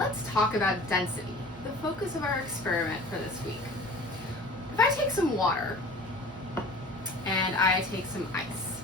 let's talk about density, the focus of our experiment for this week. If I take some water and I take some ice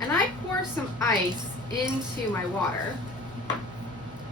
and I pour some ice into my water,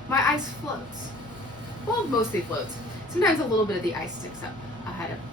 my ice floats. Well, mostly floats. Sometimes a little bit of the ice sticks up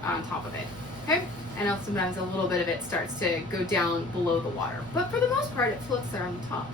on top of it, okay? And sometimes a little bit of it starts to go down below the water. But for the most part, it floats there on the top.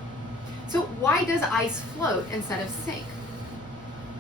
So why does ice float instead of sink?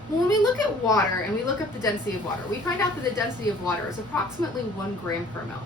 Well, when we look at water and we look up the density of water, we find out that the density of water is approximately 1 gram per mil.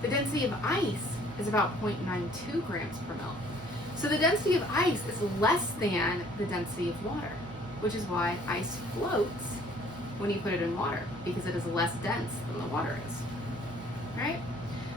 The density of ice is about 0.92 grams per mil. So the density of ice is less than the density of water, which is why ice floats when you put it in water, because it is less dense than the water is, right?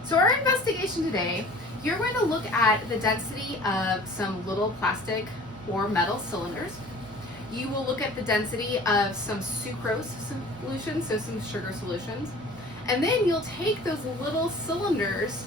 So our investigation today, you're going to look at the density of some little plastic or metal cylinders. You will look at the density of some sucrose solutions, so some sugar solutions, and then you'll take those little cylinders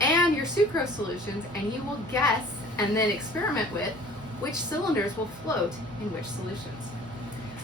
and your sucrose solutions and you will guess and then experiment with which cylinders will float in which solutions.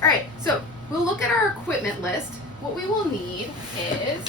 All right, so we'll look at our equipment list. What we will need is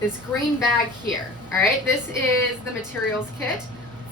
this green bag here. All right, this is the materials kit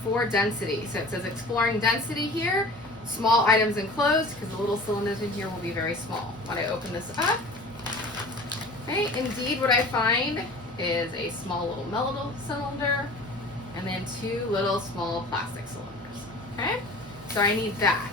for density. So it says exploring density here, small items enclosed, because the little cylinders in here will be very small. When I open this up, okay, indeed what I find is a small little metal cylinder and then 2 little small plastic cylinders, okay? So I need that.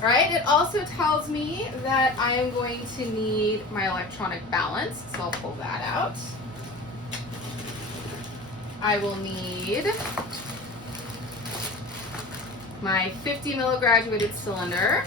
All right, it also tells me that I am going to need my electronic balance, so I'll pull that out. I will need my 50 ml graduated cylinder,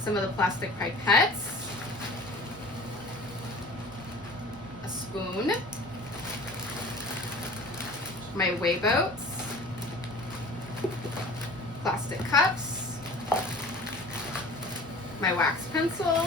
some of the plastic pipettes, a spoon, my weigh boats, plastic cups, my wax pencil,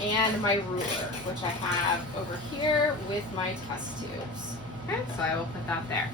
and my ruler, which I have over here with my test tubes. Okay, so I will put that there.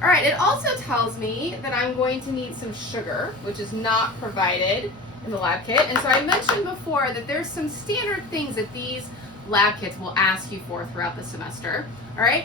All right, it also tells me that I'm going to need some sugar, which is not provided in the lab kit. And so I mentioned before that there's some standard things that these lab kits will ask you for throughout the semester. All right,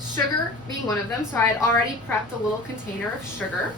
sugar being one of them. So I had already prepped a little container of sugar.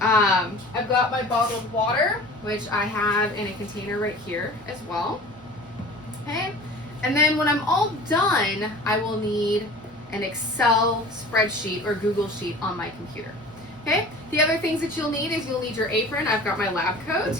I've got my bottled water, which I have in a container right here as well. Okay, and then when I'm all done, I will need an Excel spreadsheet or Google Sheet on my computer. Okay, the other things that you'll need is you'll need your apron. I've got my lab coat.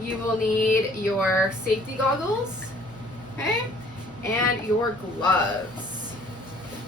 You will need your safety goggles, okay, and your gloves.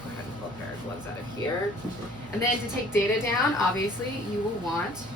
Go ahead and pull a pair of gloves out of here. And then to take data down, obviously, you will want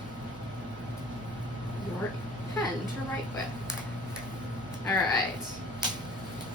your pen to write with. All right.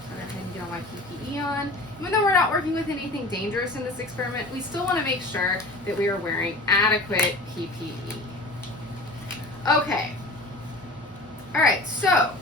Go ahead and get all my PPE on. Even though we're not working with anything dangerous in this experiment, we still want to make sure that we are wearing adequate PPE. Okay. All right, so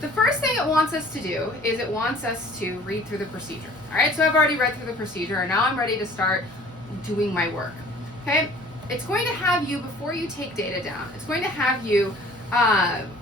the first thing it wants us to do is it wants us to read through the procedure. All right, so I've already read through the procedure and now I'm ready to start doing my work. Okay, it's going to have you, before you take data down, it's going to have you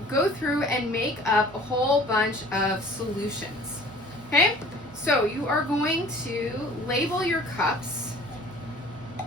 go through and make up a whole bunch of solutions. Okay, so you are going to label your cups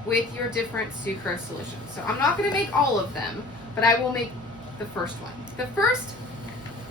with your different sucrose solutions. So I'm not going to make all of them, but I will make the first one.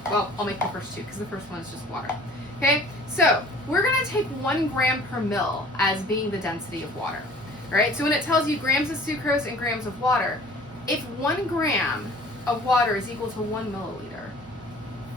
I'll make the first 2 because the first one is just water. Okay, so we're going to take 1 gram per mil as being the density of water. All right, so when it tells you grams of sucrose and grams of water, if 1 gram of water is equal to 1 milliliter,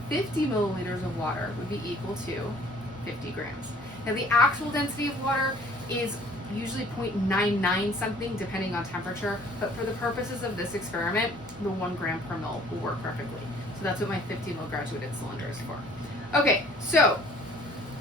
50 milliliters of water would be equal to 50 grams. Now the actual density of water is usually 0.99 something depending on temperature, but for the purposes of this experiment, the 1 gram per mil will work perfectly. So that's what my 50 ml graduated cylinder is for. Okay, so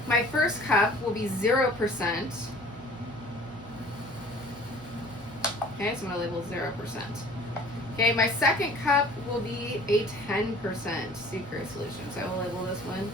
my first cup will be 0%. Okay, so I'm gonna label 0%. Okay, my second cup will be a 10% sucrose solution. So I will label this one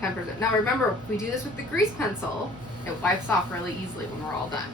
10%. Now remember, we do this with the grease pencil. It wipes off really easily when we're all done.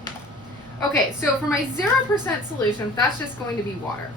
Okay, so for my 0% solution, that's just going to be water.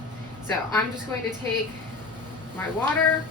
So I'm just going to take my water.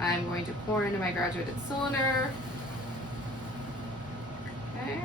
I'm going to pour into my graduated cylinder. Okay.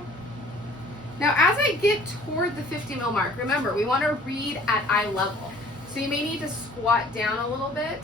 Now as I get toward the 50 ml mark, remember we want to read at eye level. So you may need to squat down a little bit.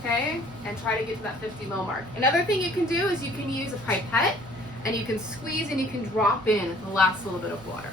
Okay, and try to get to that 50 ml mark. Another thing you can do is you can use a pipette and you can squeeze and you can drop in the last little bit of water.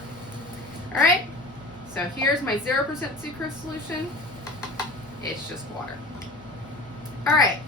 All right, so here's my 0% sucrose solution. It's just water. All right,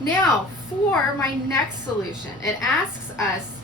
now for my next solution, it asks us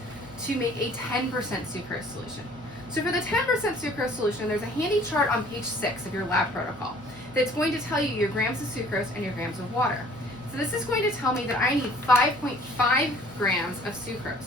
to make a 10% sucrose solution. So for the 10% sucrose solution, there's a handy chart on page 6 of your lab protocol that's going to tell you your grams of sucrose and your grams of water. So this is going to tell me that I need 5.5 grams of sucrose.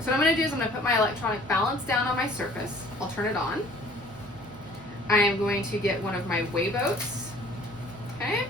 So what I'm going to do is I'm going to put my electronic balance down on my surface. I'll turn it on. I am going to get one of my weigh boats. Okay.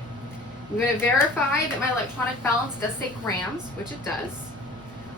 I'm going to verify that my electronic balance does say grams, which it does.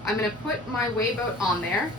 I'm going to put my weigh boat on there,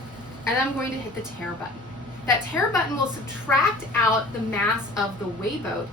and I'm going to hit the tare button. That tare button will subtract out the mass of the weigh boat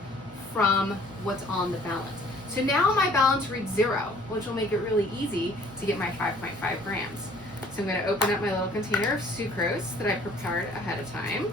from what's on the balance. So now my balance reads 0, which will make it really easy to get my 5.5 grams. So I'm going to open up my little container of sucrose that I prepared ahead of time.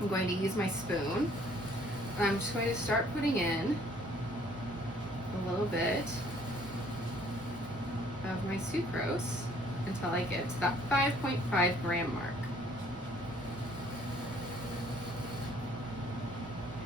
I'm going to use my spoon. I'm just going to start putting in a little bit of my sucrose until I get to that 5.5 gram mark.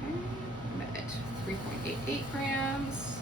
Okay, I'm at 3.88 grams,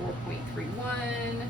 4.31.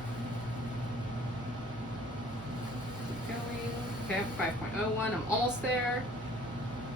Going. Okay, 5.01, I'm almost there.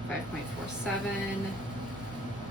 5.47,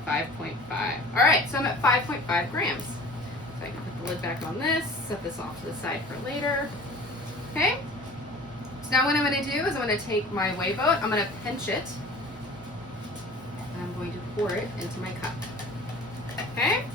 5.5. All right, so I'm at 5.5 grams. So I can put the lid back on this, set this off to the side for later. Okay, so now what I'm going to do is I'm going to take my weigh boat, I'm going to pinch it, and I'm going to pour it into my cup. Okay,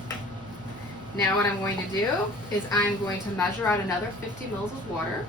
now what I'm going to do is I'm going to measure out another 50 mils of water.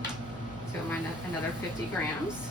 So another 50 grams.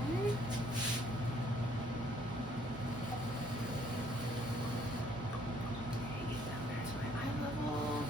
Okay. Get down there to my eye level.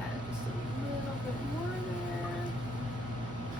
Add just a little bit more there.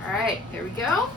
All right, here we go.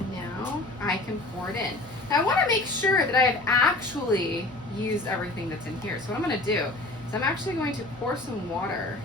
And now I can pour it in. Now I want to make sure that I have actually used everything that's in here. So what I'm going to do is I'm actually going to pour some water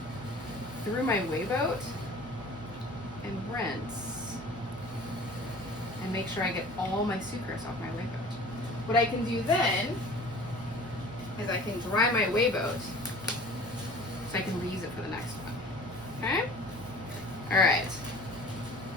through my weigh boat and rinse and make sure I get all my sucrose off my weigh boat. What I can do then is I can dry my weigh boat so I can reuse it for the next one. Okay? All right.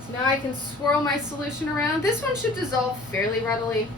So now I can swirl my solution around. This one should dissolve fairly readily.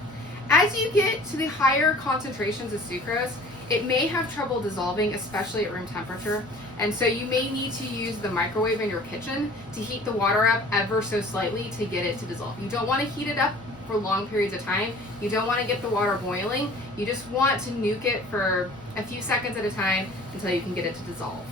As you get to the higher concentrations of sucrose, it may have trouble dissolving, especially at room temperature. And so you may need to use the microwave in your kitchen to heat the water up ever so slightly to get it to dissolve. You don't want to heat it up for long periods of time. You don't want to get the water boiling. You just want to nuke it for a few seconds at a time until you can get it to dissolve.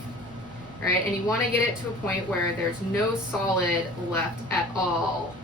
All right, and you want to get it to a point where there's no solid left at all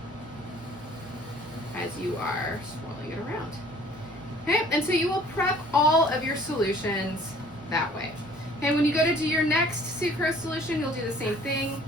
as you are swirling it around. Okay, and so you will prep all of your solutions that way. And when you go to do your next sucrose solution, you'll do the same thing.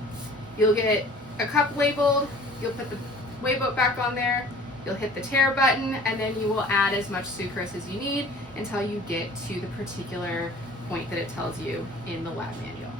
You'll get a cup labeled, you'll put the weigh boat back on there, you'll hit the tare button, and then you will add as much sucrose as you need until you get to the particular point that it tells you in the lab manual.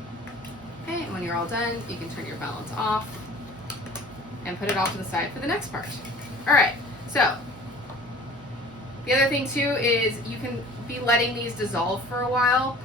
Okay, and when you're all done, you can turn your balance off and put it off to the side for the next part. All right, so the other thing too is you can be letting these dissolve for a while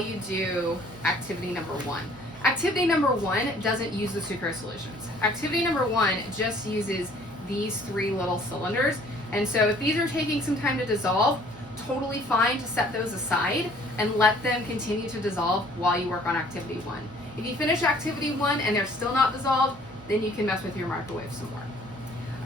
you do activity number 1. Activity number 1 doesn't use the sucrose solutions. Activity number 1 just uses these 3 little cylinders. And so if these are taking some time to dissolve, totally fine to set those aside and let them continue to dissolve while you work on activity 1. If you finish activity 1 and they're still not dissolved, then you can mess with your microwave some more.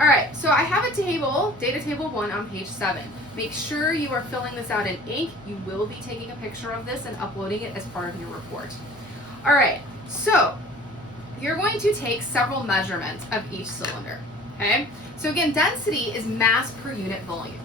All right, so I have a table, data table 1 on page 7. Make sure you are filling this out in ink. You will be taking a picture of this and uploading it as part of your report. All right, so you're going to take several measurements of each cylinder, okay? So again, density is mass per unit volume.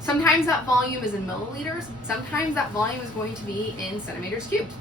Sometimes that volume is in milliliters. Sometimes that volume is going to be in centimeters cubed,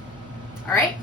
all right?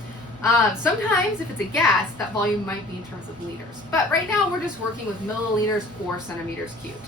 Sometimes if it's a gas, that volume might be in terms of liters. But right now we're just working with milliliters or centimeters cubed.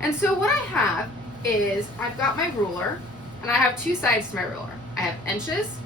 And so what I have is I've got my ruler, and I have two sides to my ruler. I have inches,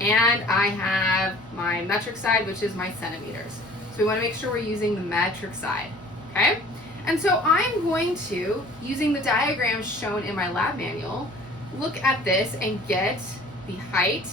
and I have my metric side, which is my centimeters. So we want to make sure we're using the metric side, okay? And so I'm going to, using the diagrams shown in my lab manual, look at this and get the height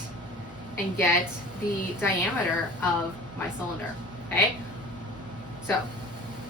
and get the diameter of my cylinder, okay? So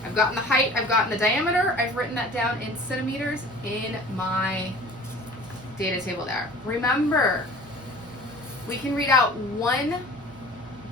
I've gotten the height, I've gotten the diameter, I've written that down in centimeters in my data table there. Remember, we can read out one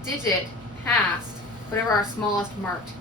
digit past whatever our smallest marked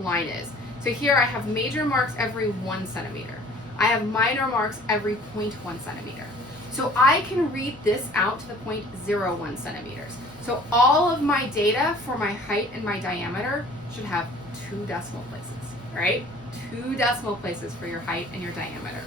line is. So here I have major marks every 1 centimeter. I have minor marks every 0.1 centimeter. So I can read this out to the 0.01 centimeters. So all of my data for my height and my diameter should have 2 decimal places, right? 2 decimal places for your height and your diameter.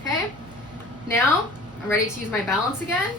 Okay, now I'm ready to use my balance again.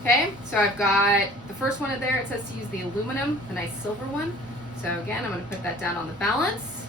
Okay, so I've got the first one there, it says to use the aluminum, the nice silver one. So again, I'm going to put that down on the balance.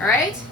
All right,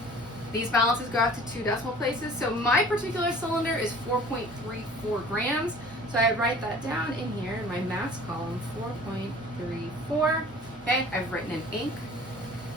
these balances go out to 2 decimal places. So my particular cylinder is 4.34 grams. So I write that down in here in my mass column, 4.34. Okay, I've written in ink.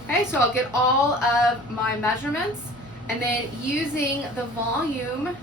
Okay, so I'll get all of my measurements, and then using the volume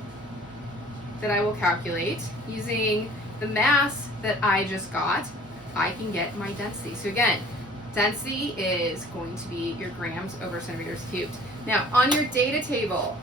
that I will calculate, using the mass that I just got, I can get my density. So again, density is going to be your grams over centimeters cubed. Now, on your data table,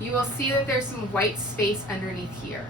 you will see that there's some white space underneath here,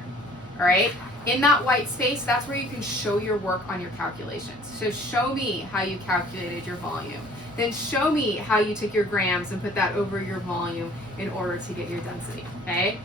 all right? In that white space, that's where you can show your work on your calculations. So show me how you calculated your volume. Then show me how you took your grams and put that over your volume in order to get your density, okay?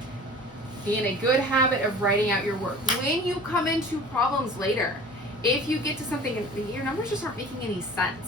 Be in a good habit of writing out your work. When you come into problems later, if you get to something and your numbers just aren't making any sense,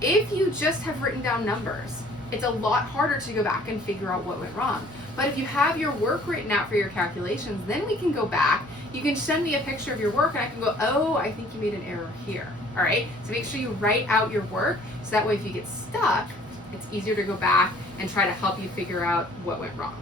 if you just have written down numbers, it's a lot harder to go back and figure out what went wrong. But if you have your work written out for your calculations, then we can go back. You can send me a picture of your work and I can go, oh, I think you made an error here. All right, so make sure you write out your work so that way if you get stuck, it's easier to go back and try to help you figure out what went wrong.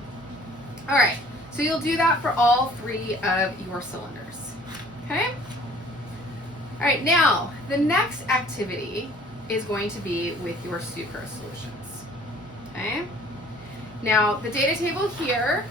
All right, so you'll do that for all 3 of your cylinders, okay? All right, now the next activity is going to be with your sucrose solutions, okay? Now the data table here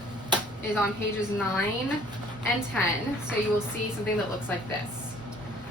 is on pages 9 and 10, so you will see something that looks like this.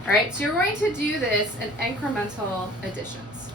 All right, so you're going to do this in incremental additions,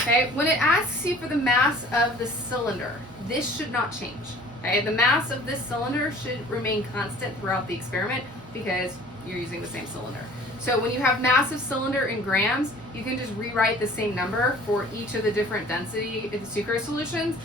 okay? When it asks you for the mass of the cylinder, this should not change, okay? The mass of this cylinder should remain constant throughout the experiment because you're using the same cylinder. So when you have mass of cylinder in grams, you can just rewrite the same number for each of the different density of the sucrose solutions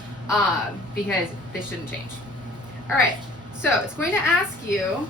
because they shouldn't change. All right, so it's going to ask you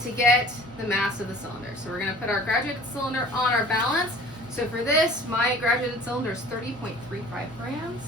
to get the mass of the cylinder. So we're going to put our graduated cylinder on our balance. So for this, my graduated cylinder is 30.35 grams.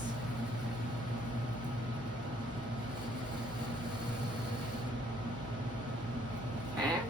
Okay,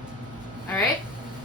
all right.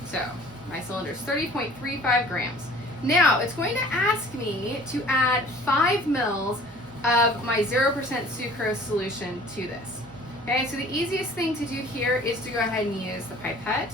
So my cylinder is 30.35 grams. Now it's going to ask me to add 5 mils of my 0% sucrose solution to this. Okay, so the easiest thing to do here is to go ahead and use the pipette.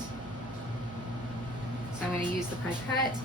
So I'm going to use the pipette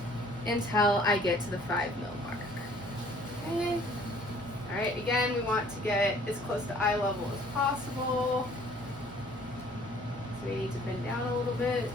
until I get to the 5 mil mark. Okay. All right, again, we want to get as close to eye level as possible. So we need to bend down a little bit.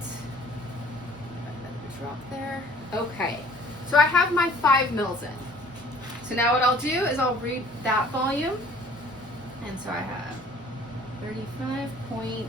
Drop there. Okay, so I have my 5 mils in. So now what I'll do is I'll read that volume. And so I have 35.13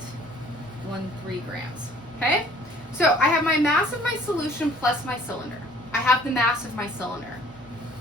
grams. Okay, so I have my mass of my solution plus my cylinder. I have the mass of my cylinder.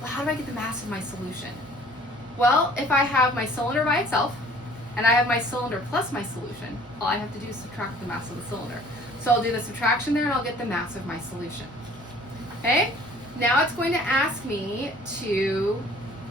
Well, how do I get the mass of my solution? Well, if I have my cylinder by itself and I have my cylinder plus my solution, all I have to do is subtract the mass of the cylinder. So I'll do the subtraction there and I'll get the mass of my solution. Okay? Now it's going to ask me to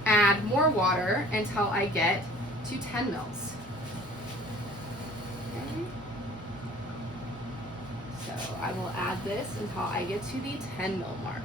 add more water until I get to 10 mils. Okay? So I will add this until I get to the 10 mil mark.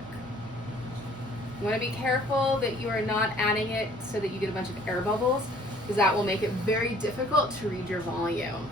You want to be careful that you are not adding it so that you get a bunch of air bubbles, because that will make it very difficult to read your volume.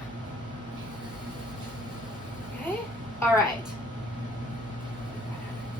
Okay? All right.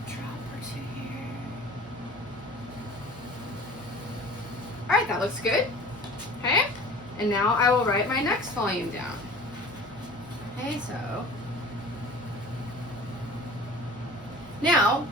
Drop or two here. All right, that looks good. Okay? And now I will write my next volume down. Okay, so now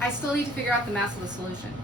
I still need to figure out the mass of the solution.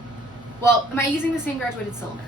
Well, am I using the same graduated cylinder?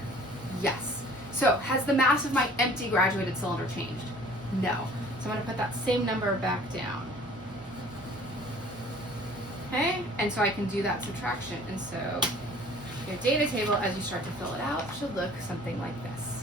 Yes. So has the mass of my empty graduated cylinder changed? No. So I'm going to put that same number back down. Okay, and so I can do that subtraction. And so your data table, as you start to fill it out, should look something like this.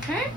Okay?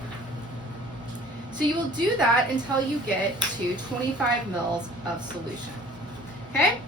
So you will do that until you get to 25 mils of solution. Okay?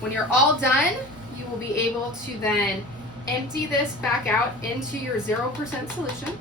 When you're all done, you will be able to then empty this back out into your 0% solution.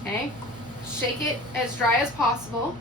Okay? Shake it as dry as possible.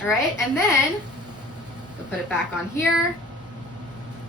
All right, and then you'll put it back on here.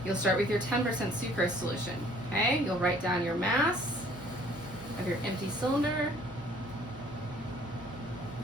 You'll start with your 10% sucrose solution. Okay? You'll write down your mass of your empty cylinder.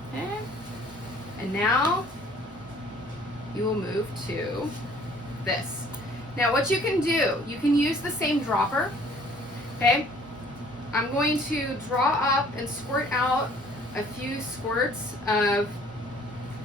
Okay? And now you will move to this. Now what you can do, you can use the same dropper. Okay? I'm going to draw up and squirt out a few squirts of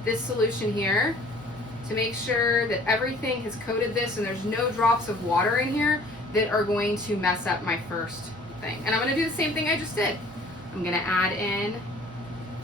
this solution here to make sure that everything has coated this and there's no drops of water in here that are going to mess up my first thing. And I'm going to do the same thing I just did. I'm going to add in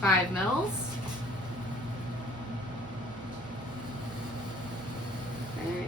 5 mils. Okay.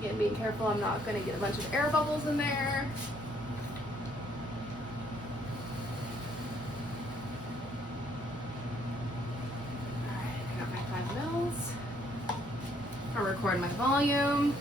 Again, being careful I'm not going to get a bunch of air bubbles in there. Alright, I got my 5 mils. I'll record my volume.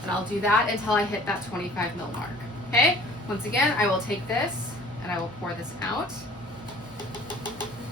And I'll do that until I hit that 25 mil mark. Okay? Once again, I will take this and I will pour this out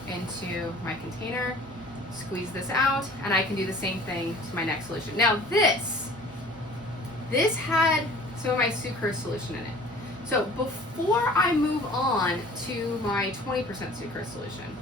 into my container. Squeeze this out, and I can do the same thing to my next solution. Now this had some of my sucrose solution in it. So before I move on to my 20% sucrose solution,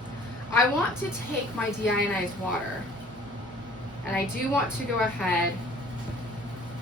I want to take my deionized water, and I do want to go ahead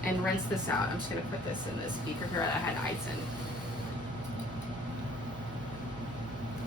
and rinse this out. I'm just going to put this in this beaker here that I had ice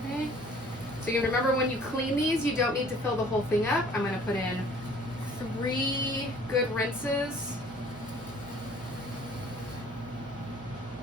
in. Okay. So you remember when you clean these, you don't need to fill the whole thing up. I'm going to put in 3 good rinses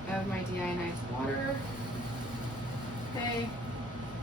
of my deionized water. Okay,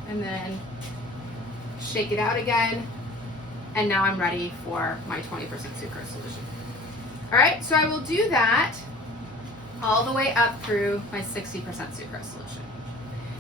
and then shake it out again. And now I'm ready for my 20% sucrose solution. All right, so I will do that all the way up through my 60% sucrose solution.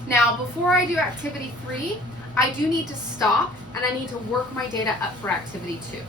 Now, before I do activity 3, I do need to stop and I need to work my data up for activity 2.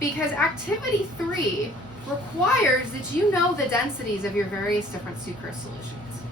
Because activity 3 requires that you know the densities of your various different sucrose solutions.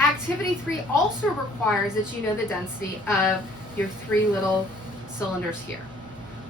Activity 3 also requires that you know the density of your 3 little cylinders here.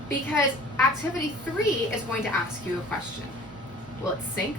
Because activity 3 is going to ask you a question. Will it sink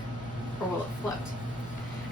or will it float?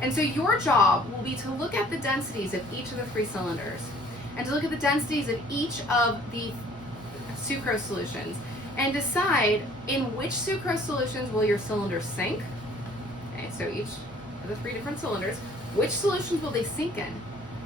And so your job will be to look at the densities of each of the 3 cylinders and to look at the densities of each of the sucrose solutions and decide in which sucrose solutions will your cylinders sink. Okay, so each of the 3 different cylinders, which solutions will they sink in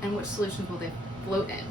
and which solutions will they float in.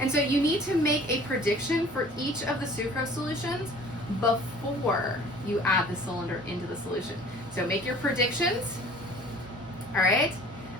And so you need to make a prediction for each of the sucrose solutions before you add the cylinder into the solution. So make your predictions, all right?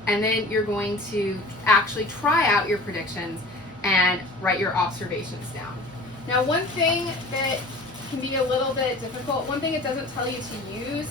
And then you're going to actually try out your predictions and write your observations down. Now, one thing that can be a little bit difficult, one thing it doesn't tell you to use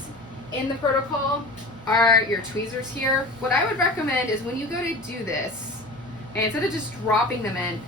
in the protocol are your tweezers here. What I would recommend is when you go to do this, and instead of just dropping them in,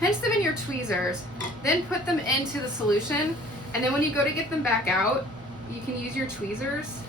pinch them in your tweezers, then put them into the solution, and then when you go to get them back out, you can use your tweezers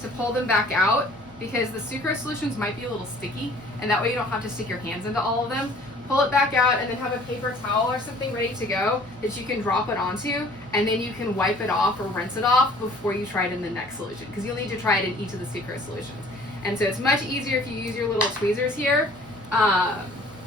to pull them back out, because the sucrose solutions might be a little sticky, and that way you don't have to stick your hands into all of them. Pull it back out and then have a paper towel or something ready to go that you can drop it onto, and then you can wipe it off or rinse it off before you try it in the next solution, because you'll need to try it in each of the sucrose solutions. And so it's much easier if you use your little tweezers here.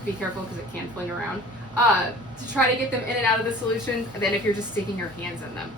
Be careful because it can fling around. To try to get them in and out of the solutions than if you're just sticking your hands in them,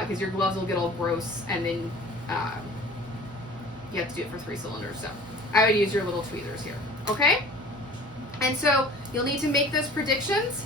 because your gloves will get all gross, and then you have to do it for 3 cylinders. So I would use your little tweezers here, okay? And so you'll need to make those predictions,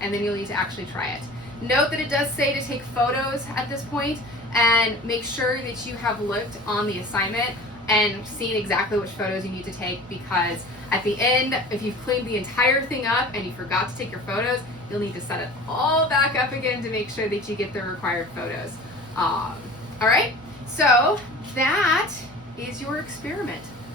and then you'll need to actually try it. Note that it does say to take photos at this point, and make sure that you have looked on the assignment and seen exactly which photos you need to take, because at the end, if you've cleaned the entire thing up and you forgot to take your photos, you'll need to set it all back up again to make sure that you get the required photos. All right, so that is your experiment.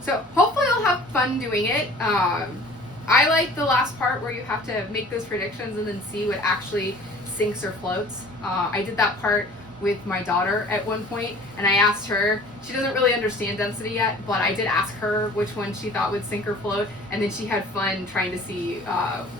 So hopefully you'll have fun doing it. I like the last part where you have to make those predictions and then see what actually sinks or floats. I did that part with my daughter at one point, and I asked her, she doesn't really understand density yet, but I did ask her which one she thought would sink or float, and then she had fun trying to see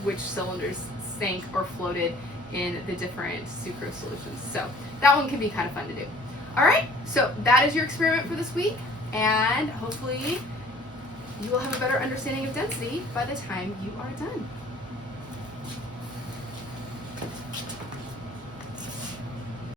which cylinders sank or floated in the different sucrose solutions. So that one can be kind of fun to do. All right, so that is your experiment for this week, and hopefully you will have a better understanding of density by the time you are done.